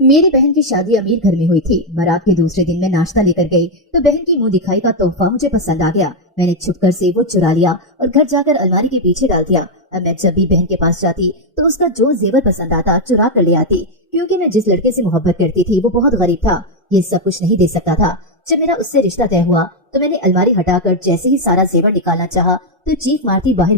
मेरी बहन की शादी अमीर घर में हुई थी। बारात के दूसरे दिन मैं नाश्ता लेकर गई तो बहन की मुंह दिखाई का तोहफा मुझे पसंद आ गया। मैंने छुपकर से वो चुरा लिया और घर जाकर अलमारी के पीछे डाल दिया। अब मैं जब भी बहन के पास जाती तो उसका जो जेवर पसंद आता चुरा कर ले आती, क्योंकि मैं जिस लड़के से मोहब्बत करती थी वो बहुत गरीब था, ये सब कुछ नहीं दे सकता था। जब मेरा उससे रिश्ता तय हुआ तो मैंने अलमारी हटाकर जैसे ही सारा जेवर निकालना चाहा तो चीख मारती बाहर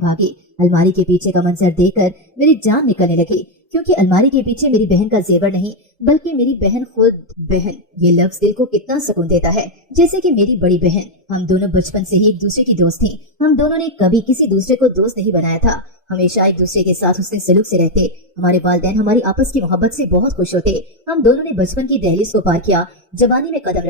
भागी। अलमारी के पीछे का मंजर देखकर मेरी जान निकलने लगी, क्योंकि अलमारी के पीछे मेरी बहन का जेवर नहीं बल्कि मेरी बहन खुद। बहन, ये लफ्ज दिल को कितना सुकून देता है। जैसे कि मेरी बड़ी बहन, हम दोनों बचपन से ही एक दूसरे की दोस्त थी। हम दोनों ने कभी किसी दूसरे को दोस्त नहीं बनाया था, हमेशा एक दूसरे के साथ उसने सलूक से रहते। हमारे वालिदैन हमारी आपस की मोहब्बत से बहुत खुश होते। हम दोनों ने बचपन की दहलीज को पार किया, जवानी में कदम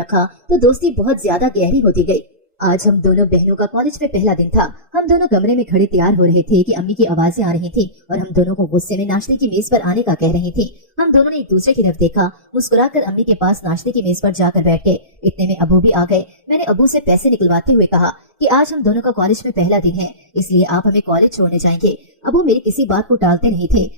रखा तो दोस्ती बहुत ज्यादा गहरी होती गई। आज हम दोनों बहनों का कॉलेज में पहला दिन था। हम दोनों कमरे में खड़े तैयार हो रहे थे कि अम्मी की आवाजें आ रही थी और हम दोनों को गुस्से में नाश्ते की मेज पर आने का कह रही थी। हम दोनों ने एक दूसरे की तरफ देखा, मुस्कुराकर अम्मी के पास नाश्ते की मेज पर जाकर बैठ गए। इतने में अबू भी आ गए। मैंने अबू से पैसे निकलवाते हुए कहा कि आज हम दोनों का कॉलेज में पहला दिन है, इसलिए आप हमें कॉलेज छोड़ने जाएंगे। अबू मेरी किसी बात को टालते नहीं थे।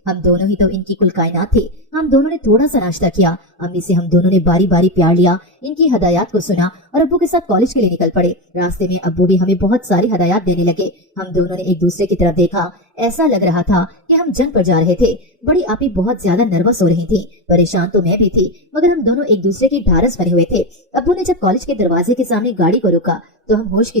हम दोनों ही तो इनकी कुल कायनात थे। हम दोनों ने थोड़ा सा नाश्ता किया, अम्मी से हम दोनों ने बारी बारी प्यार लिया, इनकी हदायत को सुना और अब्बू के साथ कॉलेज के लिए निकल पड़े। रास्ते में अब्बू भी हमें बहुत सारी हदायत देने लगे। हम दोनों ने एक दूसरे की तरफ देखा, ऐसा लग रहा था कि हम जंग पर जा रहे थे। बड़ी आपी बहुत ज्यादा नर्वस हो रही थी, परेशान तो मैं भी थी, मगर हम दोनों एक दूसरे की ढारस बने हुए थे। अब्बू ने जब कॉलेज के दरवाजे के सामने गाड़ी को रोका तो हम होश की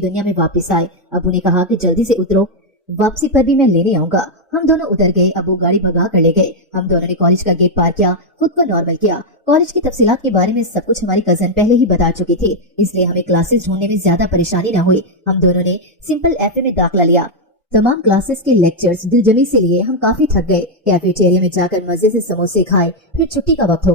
दुनिया में वापस आए। अब्बू ने कहा कि जल्दी से उतरो, वापसी पर भी मैं लेने आऊंगा। हम दोनों उतर गए। अब्बू गाड़ी भगा कर ले गए। हम दोनों ने कॉलेज का गेट पार किया, खुद को नॉर्मल किया। कॉलेज की तफसीलात के बारे में सब कुछ हमारी कजन पहले ही बता चुकी थी, इसलिए हमें क्लासेस ढूंढने में ज्यादा परेशानी न हुई। हम दोनों ने सिंपल एफए में दाखिला लिया। तमाम क्लासेस के लेक्चर्स दिलजमी से लिए हम काफी थक गए। कैफेटेरिया में जाकर मजे से समोसे खाए, फिर छुट्टी का वक्त हो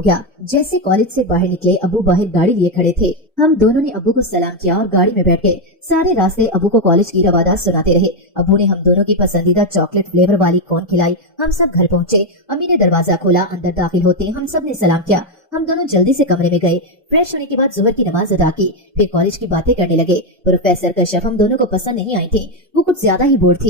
गया। जैसे कॉलेज से बाहर निकले, अबू बाहर गाड़ी लिए खड़े थे। हम दोनों ने अबू को सलाम किया और गाड़ी में बैठ गए। सारे रास्ते अबू को कॉलेज की रवादात सुनाते रहे। अबू ने हम दोनों की पसंदीदा चॉकलेट फ्लेवर वाली कोन खिलाई। हम सब घर पहुँचे। अम्मी ने दरवाजा खोला, अंदर दाखिल होते हम सब ने सलाम किया। हम दोनों जल्दी से कमरे में गए। फ्रेश होने के बाद जोहर की नमाज अदा की, फिर कॉलेज की बातें करने लगे। प्रोफेसर कश्यप हम दोनों को पसंद नहीं आई थी, वो कुछ ज्यादा ही बोर थी।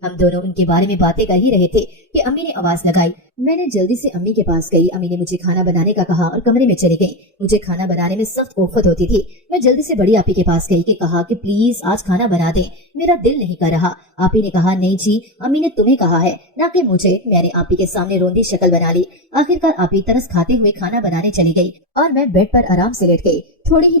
हम दोनों उनके बारे में बातें कर ही रहे थे कि अम्मी ने आवाज लगाई। मैंने जल्दी से अम्मी के पास गई। अम्मी ने मुझे खाना बनाने का कहा और कमरे में चली गई। मुझे खाना बनाने में सख्त कोफत होती थी। मैं जल्दी से बड़ी आपी के पास गई कि कहा कि प्लीज आज खाना बना दे, मेरा दिल नहीं कर रहा। आपी ने कहा नहीं जी, अम्मी ने तुम्हें कहा है ना कि मुझे। मैंने आपी के सामने रोंदी शक्ल बना ली। आखिरकार आपी तरस खाते हुए खाना बनाने चली गई और मैं बेड पर आराम से लेट गई। थोड़ी ही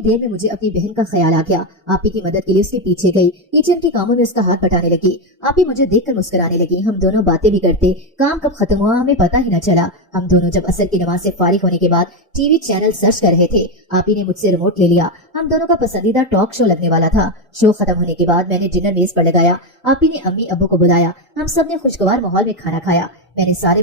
देर में मुझे अपनी बहन का ख्याल आ गया। आपी की मदद के लिए उसके पीछे गई। किचन के कामों में उसका हाथ बटाने लगी। आपी मुझे देखकर मुस्कुराने लगी। हम दोनों बातें भी करते, काम कब खत्म हुआ हमें पता ही न चला। हम दोनों जब असर की नमाज से फारिग होने के बाद टीवी चैनल सर्च कर रहे थे, आपी ने मुझसे रिमोट ले लिया। हम दोनों का पसंदीदा टॉक शो लगने वाला था। शो खत्म होने के बाद मैंने डिनर मेज पर लगाया। आपी ने अम्मी अब्बू को बुलाया। हम सब ने खुशगवार माहौल में खाना खाया। मैंने सारे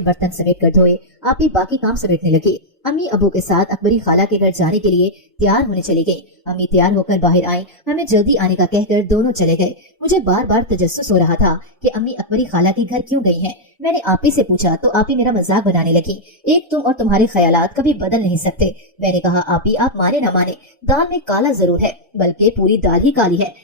बर्तन समेट कर धोए। आपी बाकी काम समेटने लगी। अम्मी अबू के साथ अकबरी खाला के घर जाने के लिए तैयार होने चली गई। अम्मी तैयार होकर बाहर आई। हमें जल्दी आने का कहकर दोनों चले गए। मुझे बार बार तजस्सुस हो रहा था कि अम्मी अकबरी खाला के घर क्यों गई हैं। मैंने आपी से पूछा तो आपी मेरा मजाक बनाने लगी। एक तुम और तुम्हारे ख्यालात कभी बदल नहीं सकते। मैंने कहा आपी आप माने ना माने, दाल में काला जरूर है, बल्कि पूरी दाल ही काली है।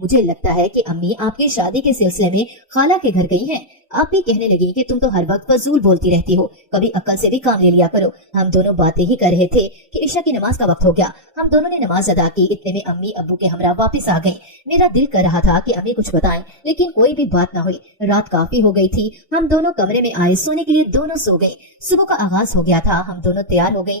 मुझे लगता है कि अम्मी आपकी शादी के सिलसिले में खाला के घर गई हैं। आप भी कहने लगी कि तुम तो हर वक्त फजूल बोलती रहती हो, कभी अक्ल से भी काम ले लिया करो। हम दोनों बातें ही कर रहे थे कि इशा की नमाज का वक्त हो गया। हम दोनों ने नमाज अदा की। इतने में अम्मी अब्बू के हमरा वापस आ गए। मेरा दिल कर रहा था कि अम्मी कुछ बताएं, लेकिन कोई भी बात ना हुई। रात काफी हो गई थी। हम दोनों कमरे में आए। सोने के लिए दोनों सो गए। सुबह का आगाज हो गया था। हम दोनों तैयार हो गई।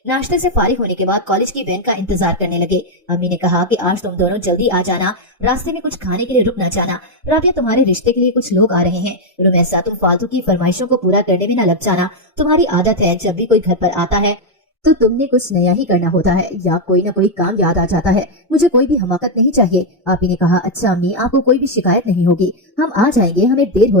नाश्ते से फारिग होने के बाद कॉलेज की वैन का इंतजार करने लगे। अम्मी ने कहा कि आज तुम दोनों जल्दी आ जाना, रास्ते में कुछ खाने के लिए रुक ना जाना। राबिया तुम्हारे रिश्ते के लिए कुछ लोग आ रहे हैं। रुमैसा तुम फालतू की फरमाइशों को पूरा करने में न लग जाना। तुम्हारी आदत है जब भी कोई घर पर आता है तो तुमने कुछ नया ही करना होता है या कोई न कोई काम याद आ जाता है। मुझे कोई भी हमाकत नहीं चाहिए। आपी ने कहा अच्छा अम्मी आपको कोई भी शिकायत नहीं होगी, हम आ जाएंगे, हमें देर हो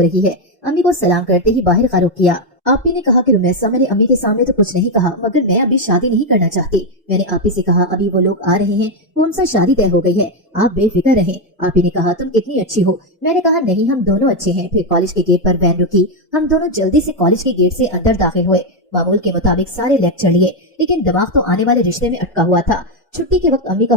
रही है। अम्मी को सलाम करते ही बाहर का रुख किया। आपी ने कहा कि रुमैसा मैंने अम्मी के सामने तो कुछ नहीं कहा, मगर मैं अभी शादी नहीं करना चाहती। मैंने आपी से कहा अभी वो लोग आ रहे हैं, उनसे शादी तय हो गई है, आप बेफिक्र रहें। आपी ने कहा तुम कितनी अच्छी हो। मैंने कहा नहीं हम दोनों अच्छे हैं। फिर कॉलेज के गेट पर वैन रुकी। हम दोनों जल्दी से कॉलेज के गेट से अंदर दाखिल हुए। मामूल के मुताबिक सारे लेक्चर लिए, लेकिन दिमाग तो आने वाले रिश्ते में अटका हुआ था। छुट्टी के वक्त अम्मी का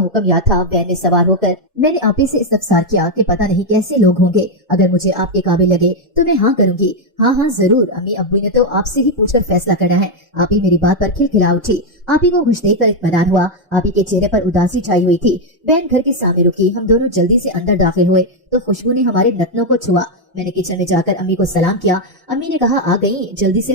हुक्म याद था। वैन में सवार होकर मैंने आपी से इस्तफसार किया कि पता नहीं कैसे लोग होंगे, अगर मुझे आपके काबिल लगे तो मैं हाँ करूंगी। हाँ हाँ जरूर, अम्मी अब्बू ने तो आपसे ही पूछकर फैसला करना है। आपी मेरी बात पर खिलखिला उठी। आपी को खुश देखकर इत्मीनान हुआ। आपी के चेहरे पर उदासी छाई हुई थी। वैन घर के सामने रुकी। हम दोनों जल्दी से अंदर दाखिल हुए तो खुशबू ने हमारे नथनों को छुआ। मैंने किचन में जाकर अम्मी को सलाम किया। अम्मी ने कहा आ गई, जल्दी से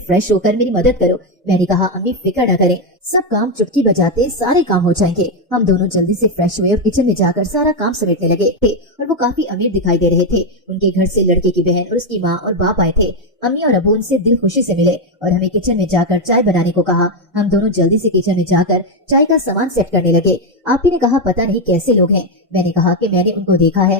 फ्रेश होकर मेरी मदद करो। मैंने कहा अम्मी फिक्र न करें, सब काम चुटकी बजाते सारे काम हो जाएंगे। हम दोनों जल्दी से फ्रेश हुए और किचन में जाकर सारा काम समेटने लगे थे और वो काफी अमीर दिखाई दे रहे थे। उनके घर से लड़के की बहन और उसकी माँ और बाप आए थे। अम्मी और अबू उनसे दिल खुशी से मिले और हमें किचन में जाकर चाय बनाने को कहा। हम दोनों जल्दी से किचन में जाकर चाय का सामान सेट करने लगे। आपी ने कहा पता नहीं कैसे लोग हैं। मैंने कहा कि मैंने उनको देखा है,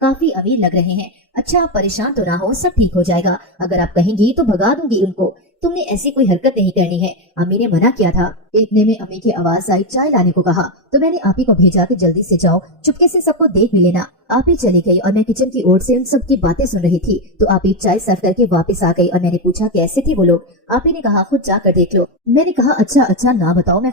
काफी अमीर लग रहे हैं। अच्छा आप परेशान तो ना हो, सब ठीक हो जाएगा। अगर आप कहेंगी तो भगा दूंगी उनको, तुमने ऐसी कोई हरकत नहीं करनी है। अम्मी ने मना किया था। इतने में अम्मी की आवाज आई, चाय लाने को कहा। तो मैंने आपी को भेजा कि जल्दी से जाओ, चुपके से सबको देख भी लेना। आपी चली गई और मैं किचन की ओर से उन सब की बातें सुन रही थी। तो आपी चाय सर्व करके वापस आ गई और मैंने पूछा कैसे थे वो लोग। आपी ने कहा खुद जाकर देख लो। मैंने कहा अच्छा अच्छा ना बताओ, मैं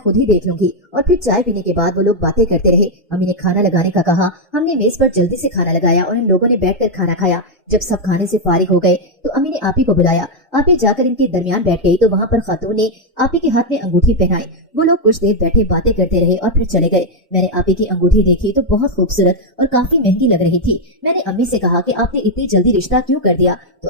खुद ही देख लूंगी। और फिर चाय पीने के बाद वो लोग बातें करते रहे। अम्मी ने खाना लगाने का कहा। हमने मेज पर जल्दी से खाना लगाया और इन लोगों ने बैठकर खाना खाया। जब सब खाने से फारिग हो गए तो अम्मी ने आपी को बुलाया। आपी जाकर इनके दरमियान बैठ गई तो वहाँ पर खातून ने आपी के हाथ में अंगूठी पहनाई। वो लोग कुछ देर बैठे बातें करते रहे और फिर चले गए। मैंने आपी की अंगूठी देखी तो बहुत खूबसूरत और काफी महंगी लग रही थी। मैंने अम्मी से कहा कि आपने इतनी जल्दी रिश्ता क्यों कर दिया। तो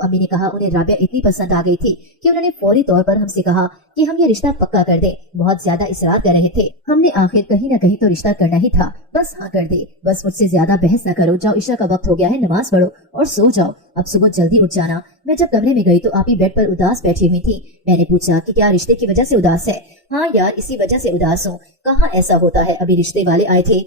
अम्मी ने कहा उन्हें राबिया इतनी पसंद आ गई थी कि उन्होंने फौरी तौर पर हमसे कहा कि हम ये रिश्ता पक्का कर दें। बहुत ज्यादा इसरार कर रहे थे। हमने आखिर कहीं न कहीं तो रिश्ता करना ही था। बस हाँ कर दे, बस मुझसे ज्यादा बहस न करो। जाओ इशा का वक्त हो गया है, नमाज पढ़ो और सो जाओ। अब सुबह जल्दी उठ जाना। मैं जब कमरे में गई तो आपी बेड पर उदास बैठी हुई थी। मैंने पूछा कि क्या रिश्ते की वजह से उदास है। हाँ यार इसी वजह से उदास हूँ। कहाँ ऐसा होता है, अभी रिश्ते वाले आए थे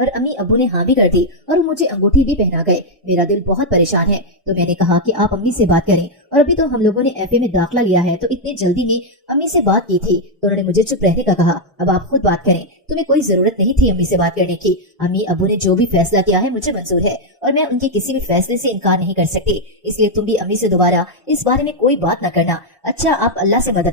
और अम्मी अब्बू ने हाँ भी कर दी और मुझे अंगूठी भी पहना गए। मेरा दिल बहुत परेशान है। तो मैंने कहा कि आप अम्मी से बात करें और अभी तो हम लोगों ने एफए में दाखिला लिया है तो इतनी जल्दी में अम्मी से बात की थी तो उन्होंने मुझे चुप रहने का कहा। अब आप खुद बात करें, तुम्हें कोई जरूरत नहीं थी अम्मी से बात करने की। अम्मी अब्बू ने जो भी फैसला किया है मुझे मंजूर है और मैं उनके किसी भी फैसले से इनकार नहीं कर सकती। इसलिए तुम भी अम्मी से दोबारा इस बारे में कोई बात न करना। अच्छा आप अल्लाह से मदद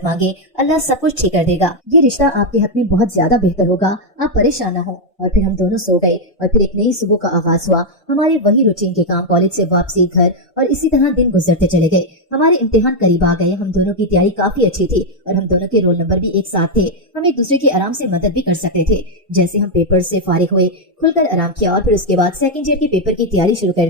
मांगे, अल्लाह सब कुछ ठीक कर देगा। ये रिश्ता आपके हक में बहुत ज्यादा बेहतर होगा, आप परेशान न हो। और फिर हम दोनों सो गए और फिर एक नई सुबह का आगाज हुआ। हमारे वही रूटीन के काम, कॉलेज से वापसी, घर और इसी तरह दिन गुजरते चले गए। हमारे इम्तिहान करीब आ गए। हम दोनों की तैयारी काफी अच्छी थी और हम दोनों के रोल नंबर भी एक साथ थे। हम एक दूसरे की आराम से मदद भी कर सकते थे। जैसे हम पेपर से फारिग हुए, खुलकर आराम किया और फिर उसके बाद सेकंड ईयर की पेपर की तैयारी शुरू कर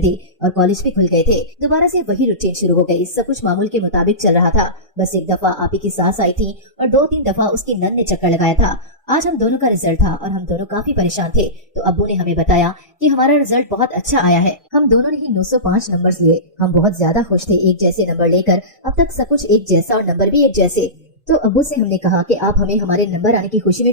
दी और कॉलेज भी खुल गए थे। दोबारा से वही रूटीन शुरू हो गई। सब कुछ मामूल के मुताबिक चल रहा था। बस एक दफा आपी की सास आई थी और 2-3 दफा उसकी नन ने चक्कर लगाया था। आज हम दोनों का रिजल्ट था और हम दोनों काफी परेशान थे। तो अब्बू ने हमें बताया कि हमारा रिजल्ट बहुत अच्छा आया है। हम दोनों ने ही 905 नंबर लिए। हम बहुत ज्यादा खुश थे। एक जैसे नंबर लेकर अब तक सब कुछ एक जैसा और नंबर भी एक जैसे। तो अब्बू से हमने कहा कि आप हमें हमारे नंबर आने की खुशी में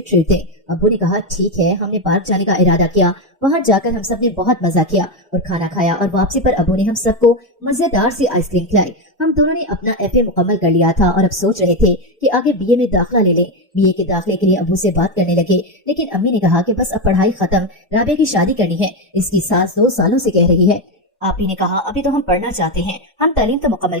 ट्रीट दें। अब्बू ने कहा ठीक है। हमने पार्क जाने का इरादा किया। वहां जाकर हम सब ने बहुत मजा किया और खाना खाया और वापसी पर अब्बू ने हम सबको मजेदार सी आइसक्रीम खिलाई। हम दोनों ने अपना एफए मुकम्मल कर लिया था और अब सोच रहे थे कि आगे बीए में दाखिला ले लें। बीए के दाखिले के लिए अब्बू से बात करने लगे, लेकिन अम्मी ने कहा कि बस अब पढ़ाई खत्म, राबिया की शादी करनी है। इसकी सास 2 सालों से कह रही है। आपी ने कहा अभी तो हम पढ़ना चाहते हैं, हम तालीम तो मुकम्मल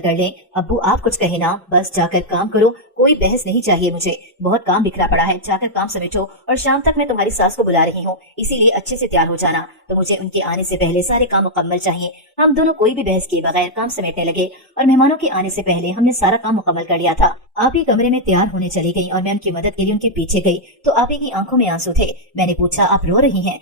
कर लें। अब्बू आप कुछ कहे ना, बस जाकर काम करो, कोई बहस नहीं चाहिए मुझे। बहुत काम बिखरा पड़ा है, जाकर काम समेटो और शाम तक मैं तुम्हारी सास को बुला रही हूँ, इसीलिए अच्छे से तैयार हो जाना। तो मुझे उनके आने से पहले सारे काम मुकम्मल चाहिए। हम दोनों कोई भी बहस किए बगैर काम समेटने लगे और मेहमानों के आने से पहले हमने सारा काम मुकम्मल कर लिया था। आपी कमरे में तैयार होने चली गई और मैं उनकी मदद के लिए उनके पीछे गई तो आपी की आंखों में आंसू थे। मैंने पूछा आप रो रही हैं?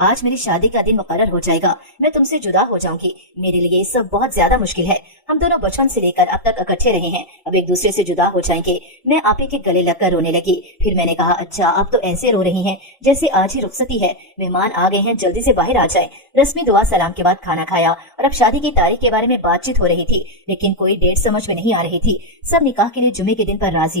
आज मेरी शादी का दिन मुकर्रर हो जाएगा, मैं तुमसे जुदा हो जाऊंगी। मेरे लिए सब बहुत ज्यादा मुश्किल है। हम दोनों बचपन से लेकर अब तक इकट्ठे रहे हैं, अब एक दूसरे से जुदा हो जाएंगे। मैं आपी के गले लगकर रोने लगी। फिर मैंने कहा अच्छा आप तो ऐसे रो रही हैं जैसे आज ही रुखसती है, मेहमान आ गए हैं, जल्दी से बाहर आ जाए। रस्मी दुआ सलाम के बाद खाना खाया और अब शादी की तारीख के बारे में बातचीत हो रही थी, लेकिन कोई डेट समझ में नहीं आ रही थी। सब निकाह के लिए जुमे के दिन पर राजी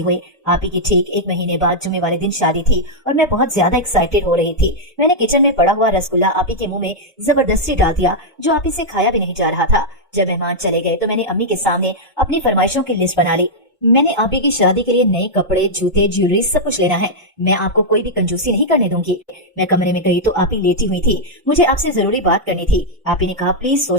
हुए। आपी की ठीक 1 महीने बाद जुमे वाले दिन शादी थी और मैं बहुत ज्यादा एक्साइटेड हो रही थी। मैंने किचन में पड़ा हुआ रसगुल्ला आपी के मुंह में जबरदस्ती डाल दिया, जो आपी से खाया भी नहीं जा रहा था। जब मेहमान चले गए तो मैंने अम्मी के सामने अपनी फरमाइशों की लिस्ट बना ली। मैंने आपी की शादी के लिए नए कपड़े, जूते, ज्वेलरी सब कुछ लेना है। मैं आपको कोई भी कंजूसी नहीं करने दूंगी। मैं कमरे में गई तो आपी लेटी हुई थी। मुझे आपसे जरूरी बात करनी थी। आपी ने कहा प्लीज सो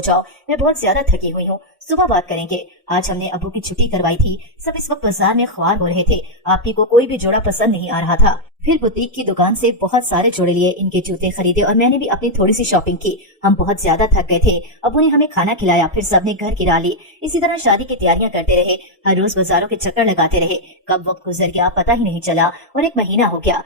जाओ, मैं बहुत ज्यादा थकी हुई हूँ, सुबह बात करेंगे। आज हमने अब्बू की छुट्टी करवाई थी। सब इस वक्त बाजार में ख्वार हो रहे थे। आपी को कोई भी जोड़ा पसंद नहीं आ रहा था। फिर बुटीक की दुकान से बहुत सारे जोड़े लिए, इनके जूते खरीदे और मैंने भी अपनी थोड़ी सी शॉपिंग की। हम बहुत ज्यादा थक गए थे। अब्बू ने हमें खाना खिलाया, फिर सबने घर गिरा ली। इसी तरह शादी की तैयारियां करते रहे। हर रोज बाजारों के चक्कर लगाते रहे। कब वक्त गुजर गया पता ही नहीं चला और 1 महीना हो गया।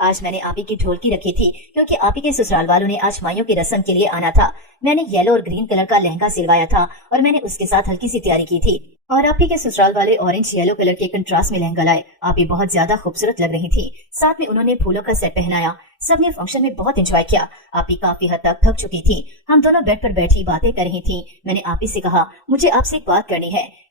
आज मैंने आपी की ढोलकी रखी थी क्योंकि आपी के ससुराल वालों ने आज माइयों की रस्म के लिए आना था। मैंने येलो और ग्रीन कलर का लहंगा सिलवाया था और मैंने उसके साथ हल्की सी तैयारी की थी और आपी के ससुराल वाले ऑरेंज येलो कलर के कंट्रास्ट में लहंगा लाए। आपी बहुत ज्यादा खूबसूरत लग रही थी। साथ में उन्होंने फूलों का सेट पहनाया। सबने फंक्शन में बहुत एंजॉय किया। आपी काफी हद तक थक चुकी थी। हम दोनों बेड पर बैठी बातें कर रही थी। मैंने आपी से कहा, मुझे आपसे एक बात करनी है।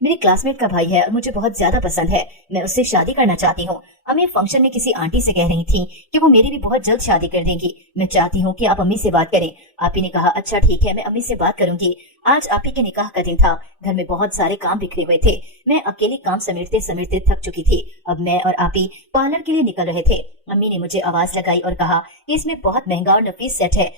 मेरे क्लासमेट का भाई है और मुझे बहुत ज्यादा पसंद है। मैं उससे शादी करना चाहती हूँ। अम्मी फंक्शन में किसी आंटी से कह रही थी कि वो मेरी भी बहुत जल्द शादी कर देंगी। मैं चाहती हूँ कि आप अम्मी से बात करें। आपी ने कहा, अच्छा ठीक है, मैं अम्मी से बात करूंगी। आज आपी के निकाह का दिन था। घर में बहुत सारे काम बिखरे हुए थे। मैं अकेली काम समेटते समेटते थक चुकी थी। अब मैं और आपी पार्लर के लिए निकल रहे थे। अम्मी ने मुझे आवाज लगाई और कहा कि इसमें बहुत महंगा और नफीस सेट है,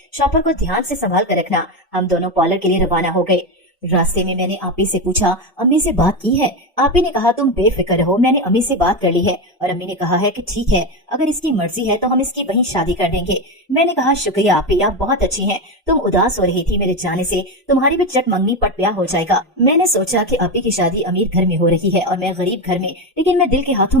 शॉपर को ध्यान से संभाल कर रखना। हम दोनों पार्लर के लिए रवाना हो गए। रास्ते में मैंने आपी से पूछा, अम्मी से बात की है? आपी ने कहा, तुम बेफिक्र रहो, मैंने अम्मी से बात कर ली है और अम्मी ने कहा है कि ठीक है, अगर इसकी मर्जी है तो हम इसकी वहीं शादी कर देंगे। मैंने कहा, शुक्रिया आपी, आप बहुत अच्छी हैं। तुम उदास हो रही थी मेरे जाने से, तुम्हारी भी चट मंगनी पट ब्याह हो जाएगा। मैंने सोचा कि आपी की शादी अमीर घर में हो रही है और मैं गरीब घर में, लेकिन मैं दिल के हाथों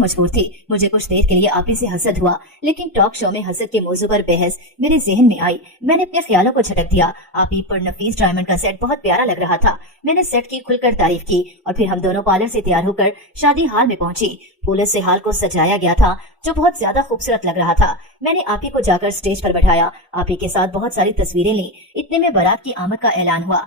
मजबूर थी। मुझे कुछ देर के लिए आपी से हसद हुआ, लेकिन टॉक शो में हसद के मौजू पर बहस मेरे जहन में आई। मैंने अपने ख्यालों को झटक दिया। आपी पर नफीस डायमंड का सेट बहुत प्यारा लग रहा था। मैंने सेट की खुलकर तारीफ की और फिर हम दोनों पार्लर से तैयार होकर शादी हाल में पहुंची। फूलों से हाल को सजाया गया था जो बहुत ज्यादा खूबसूरत लग रहा था। मैंने आपी को जाकर स्टेज पर बैठाया। आपी के साथ बहुत सारी तस्वीरें ली। इतने में बारात की आमद का ऐलान हुआ।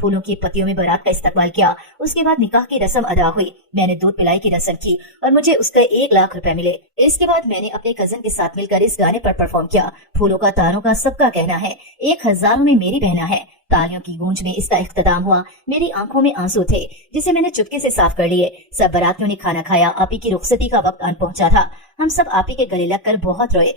फूलों की पत्तियों में बारात का इस्तकबाल किया। उसके बाद निकाह की रस्म अदा हुई। मैंने दूध पिलाई की रस्म की और मुझे उसका 1 लाख रुपए मिले। इसके बाद मैंने अपने कजन के साथ मिलकर इस गाने पर परफॉर्म किया। फूलों का तारों का सबका कहना है, 1000 में मेरी बहना है। तालियों की गूंज में इसका इख्तिताम हुआ। मेरी आंखों में आंसू थे जिसे मैंने चुपके से साफ कर लिए। सब बारातियों ने खाना खाया। आपी की रुखसती का वक्त आन पहुंचा था। हम सब आपी के गले लगकर बहुत रोए।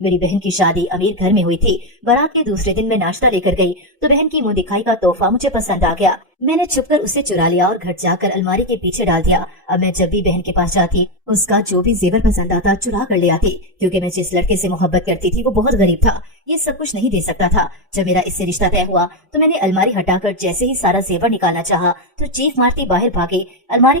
मेरी बहन की शादी अमीर घर में हुई थी। बारात के दूसरे दिन मैं नाश्ता लेकर गई तो बहन की मुंह दिखाई का तोहफा मुझे पसंद आ गया। मैंने छुपकर उसे चुरा लिया और घर जाकर अलमारी के पीछे डाल दिया। अब मैं जब भी बहन के पास जाती, उसका जो भी जेवर पसंद आता चुरा कर ले आती, क्योंकि मैं जिस लड़के से मोहब्बत करती थी वो बहुत गरीब था। ये सब कुछ नहीं दे सकता था। जब मेरा इससे रिश्ता तय हुआ तो मैंने अलमारी हटाकर जैसे ही सारा जेवर निकालना चाहा तो चीख मारती बाहर भागे। अलमारी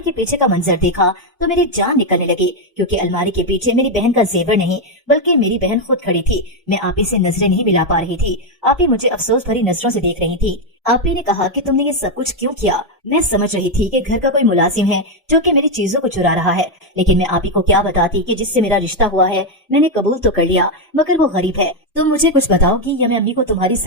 के पीछे का मंजर देखा तो मेरी जान निकलने लगी, क्योंकि अलमारी के पीछे मेरी बहन का जेवर नहीं बल्कि मेरी बहन खुद खड़ी थी। मैं आपी से नजरें नहीं मिला पा रही थी। आपी मुझे अफसोस भरी नजरों से देख रही थी। आपी ने कहा कि तुमने ये सब कुछ क्यों किया? मैं समझ रही थी कि घर का कोई मुलाजिम है जो कि मेरी चीजों को चुरा रहा है, लेकिन मैं आपी को क्या बताती कि जिससे मेरा रिश्ता हुआ है मैंने कबूल तो कर लिया, मगर वो गरीब है। तुम मुझे कुछ बताओगी या मैं अम्मी को तुम्हारी इस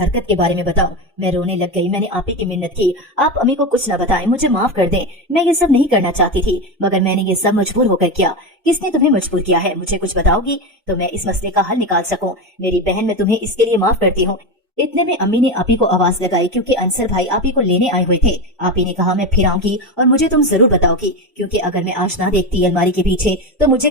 हरकत के बारे में बताऊं? मैं रोने लग गई। मैंने आपी की मिन्नत की, आप अम्मी को कुछ न बताएं, मुझे माफ कर दें। मैं ये सब नहीं करना चाहती थी, मगर मैंने ये सब मजबूर होकर किया। किसने तुम्हें मजबूर किया है? मुझे कुछ बताओगी तो मैं इस मसले का हल निकाल सकूं। मेरी बहन, मैं तुम्हें इसके लिए माफ करती हूँ। इतने में अम्मी ने आपी को आवाज लगाई, क्योंकि अंसर भाई आपी को लेने आए हुए थे। आपी ने कहा, मैं फिर आऊंगी और मुझे तुम जरूर बताओगी, क्योंकि अगर मैं आज ना देखती अलमारी के पीछे तो मुझे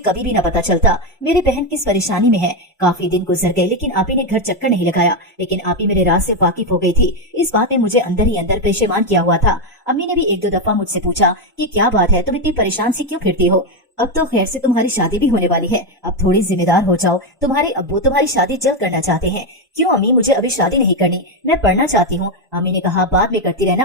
कभी भी ना पता चलता मेरी बहन किस परेशानी में है। काफी दिन गुजर गए लेकिन आपी ने घर चक्कर नहीं लगाया, लेकिन आपी मेरे राज से वाकिफ हो गई थी। इस बात ने मुझे अंदर ही अंदर परेशान किया हुआ था। अम्मी ने भी 1-2 दफा मुझसे पूछा कि क्या बात है, तुम इतनी परेशान सी क्यों फिरती हो? अब तो खैर से तुम्हारी शादी भी होने वाली है, अब थोड़ी जिम्मेदार हो जाओ। तुम्हारे अब्बू तुम्हारी शादी जल्द करना चाहते हैं। क्यों अम्मी, मुझे अभी शादी नहीं करनी, मैं पढ़ना चाहती हूँ। अम्मी ने कहा, बाद में करती रहना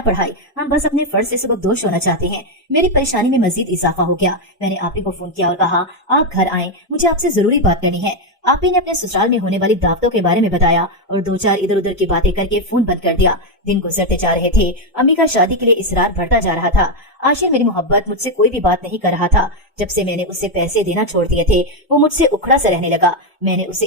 पढ़ाई, हम बस अपने फर्ज से सुबकदोश होना चाहते हैं। मेरी परेशानी में मजीद इजाफा हो गया। मैंने आपी को फोन किया और कहा, आप घर आए, मुझे आपसे जरूरी बात करनी है। आपी ने अपने ससुराल में होने वाली दावतों के बारे में बताया और 2-4 इधर उधर की बातें करके फोन बंद कर दिया। दिन गुजरते जा रहे थे। अम्मी का शादी के लिए इसरार बढ़ता जा रहा था। आशिर मेरी मोहब्बत मुझसे कोई भी बात नहीं कर रहा था। जब से मैंने उसे पैसे देना छोड़ दिए थे वो मुझसे उखड़ा सा रहने लगा। मैंने उसे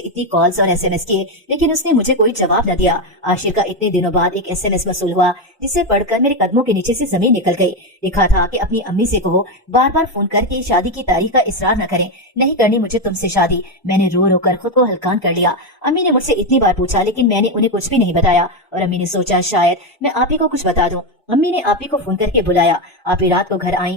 इतनी कॉल्स और SMS किए लेकिन उसने मुझे कोई जवाब न दिया। आशिर का इतने दिनों बाद एक SMS मसूल हुआ जिसे पढ़कर मेरे कदमों के नीचे से जमीन निकल गई। लिखा था कि अपनी अम्मी से कहो बार बार फोन करके शादी की तारीख का इसरार न करें, नहीं करनी मुझे तुमसे शादी। मैंने रो रो कर खुद को हल्कान कर लिया। अम्मी ने मुझसे इतनी बार पूछा लेकिन मैंने उन्हें कुछ भी नहीं बताया और अम्मी ने सोचा शायद मैं आपी को कुछ बता दूं। अम्मी ने आपी को फोन करके बुलाया। आपी रात को घर आई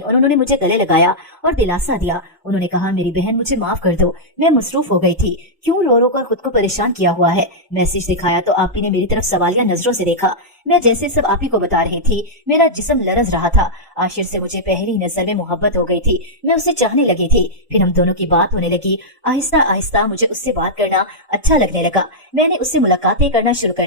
और उन्होंने मुझे गले लगाया और दिलासा दिया उन्होंने कहा, मेरी बहन मुझे माफ कर दो, मैं मसरूफ हो गई थी, क्यों रो रो कर खुद को परेशान किया हुआ है। मैसेज दिखाया तो आपी ने मेरी तरफ सवालिया नजरों से देखा। मैं जैसे सब आपी को बता रही थी, मेरा जिस्म लरज रहा था। आशिर से मुझे पहली नजर में मोहब्बत हो गई थी, मैं उसे चाहने लगी थी। फिर हम दोनों की बात होने लगी। आहिस्ता आहिस्ता मुझे उससे बात करना अच्छा लगने लगा। मैंने उससे मुलाकातें करना शुरू कर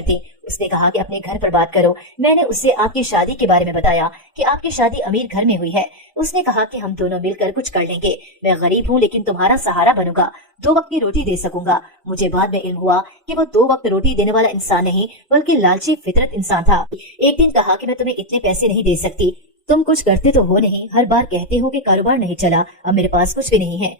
दी। उसने कहा कि अपने घर पर बात करो। मैंने उससे आपकी शादी के बारे में बताया कि आपकी शादी अमीर घर में हुई है। उसने कहा कि हम दोनों मिलकर कुछ कर लेंगे। मैं गरीब हूँ लेकिन तुम्हारा सहारा बनूंगा, 2 वक्त की रोटी दे सकूंगा। मुझे बाद में इल्म हुआ कि वो 2 वक्त रोटी देने वाला इंसान नहीं बल्कि लालची फितरत इंसान था। एक दिन कहा कि मैं तुम्हें इतने पैसे नहीं दे सकती, तुम कुछ करते तो हो नहीं, हर बार कहते हो कि कारोबार नहीं चला, अब मेरे पास कुछ भी नहीं है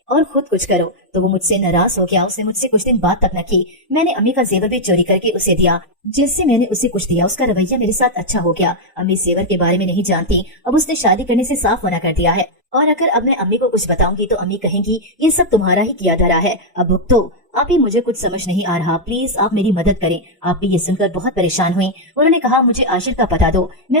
और खुद कुछ करो। तो वो मुझसे नाराज हो गया। उसने मुझसे कुछ दिन बात तक न की। मैंने अम्मी का जेवर भी चोरी करके उसे दिया। जिससे मैंने उसे कुछ दिया उसका रवैया मेरे साथ अच्छा हो गया। अम्मी जेवर के बारे में नहीं जानती, अब उसने शादी करने से साफ मना कर दिया है। और अगर अब मैं अम्मी को कुछ बताऊंगी तो अम्मी कहेंगी ये सब तुम्हारा ही किया धरा है। अब भुगतो। आप ही, मुझे कुछ समझ नहीं आ रहा, प्लीज आप मेरी मदद करें। आप भी ये सुनकर बहुत परेशान हुई। उन्होंने कहा, मुझे आशिर का पता दो, मैं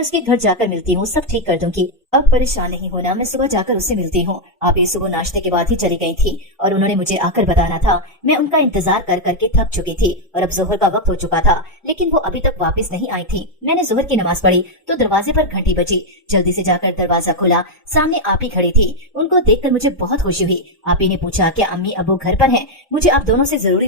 उसके घर जाकर मिलती हूँ, सब ठीक कर दूंगी। अब परेशान नहीं होना, मैं सुबह जाकर उससे मिलती हूँ। आप ये सुबह नाश्ते के बाद ही चली गई थी और उन्होंने मुझे आकर बताना था। मैं उनका इंतजार कर करके थक चुकी थी और अब जोहर का वक्त हो चुका था, लेकिन वो अभी तक वापस नहीं आई थी। मैंने जोहर की नमाज पढ़ी तो दरवाजे पर घंटी बजी। जल्दी से जाकर दरवाजा खोला, सामने आपी खड़ी थी। उनको देखकर मुझे बहुत खुशी हुई। आपी ने पूछा, क्या अम्मी अबू घर पर हैं? मुझे आप दोनों से जरूरी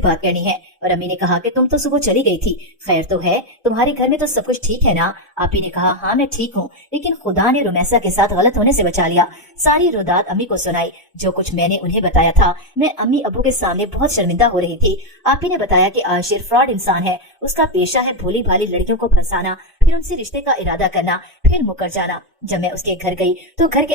बात करनी है। और अम्मी ने कहा कि तुम तो सुबह चली गई थी, खैर तो है, तुम्हारे घर में तो सब कुछ ठीक है ना? आपी ने कहा, हाँ मैं ठीक हूँ, लेकिन खुदा ने रुमैसा के साथ गलत होने से बचा लिया। सारी रुदात अम्मी को सुनाई, जो कुछ मैंने उन्हें बताया था। मैं अम्मी अबू के सामने बहुत शर्मिंदा हो रही थी। आपी ने बताया कि आशिर फ्रॉड इंसान है, उसका पेशा है भोली भाली लड़कियों को फंसाना, फिर उनसे रिश्ते का इरादा करना, फिर मुकर जाना। जब मैं उसके घर गई तो घर के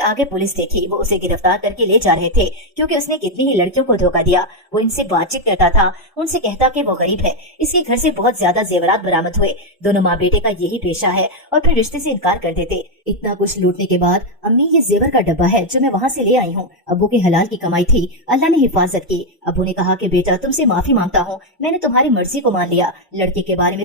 आगे पुलिस देखी, वो उसे गिरफ्तार करके ले जा रहे थे, क्योंकि उसने कितनी ही लड़कियों को धोखा दिया। वो इनसे बातचीत करता था, उनसे कहता कि वो गरीब है। इसके घर से बहुत ज्यादा जेवरात बरामद हुए। दोनों माँ बेटे का यही पेशा है और फिर रिश्ते से इनकार कर देते। इतना कुछ लूटने के बाद, अम्मी ये जेवर का डब्बा है जो मैं वहाँ से ले आई हूँ, अब्बू की हलाल की कमाई थी, अल्लाह ने हिफाजत की। अब्बू ने कहा कि बेटा तुमसे माफी मांगता हूँ, मैंने तुम्हारी मर्जी को मान लिया, लड़के के बारे में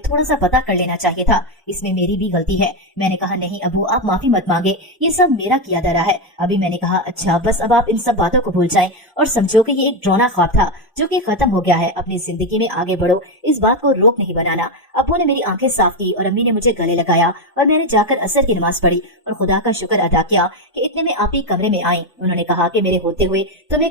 थोड़ा सा पता कर लेना चाहिए था, इसमें मेरी भी गलती है। मैंने कहा, नहीं अब्बू आप माफी मत मांगे, ये सब मेरा किया धरा है। अभी मैंने कहा, अच्छा बस अब आप इन सब बातों को भूल जाएं और समझो कि ये एक ड्रोना ख्वाब था जो कि खत्म हो गया है। अपनी जिंदगी में आगे बढ़ो, इस बात को रोक नहीं बनाना। अब्बू ने मेरी आंखें साफ की और अम्मी ने मुझे गले लगाया और मैंने जाकर असर की नमाज पढ़ी और खुदा का शुक्र अदा किया कि इतने में आप ही कमरे में आई। उन्होंने कहा कि मेरे होते हुए तुम्हें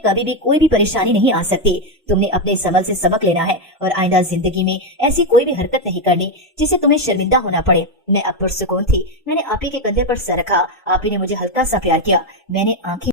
कभी भी कोई भी परेशानी नहीं आ सकती। तुमने अपने इस अमल से सबक लेना है और आइंदा जिंदगी में ऐसी कोई भी हरकत नहीं करनी जिससे तुम्हें शर्मिंदा होना पड़े। मैं अब पुरसुकून थी। मैंने आप ही के कंधे पर सर रखा। आप ही ने मुझे हल्का सा प्यार किया। मैंने आंखें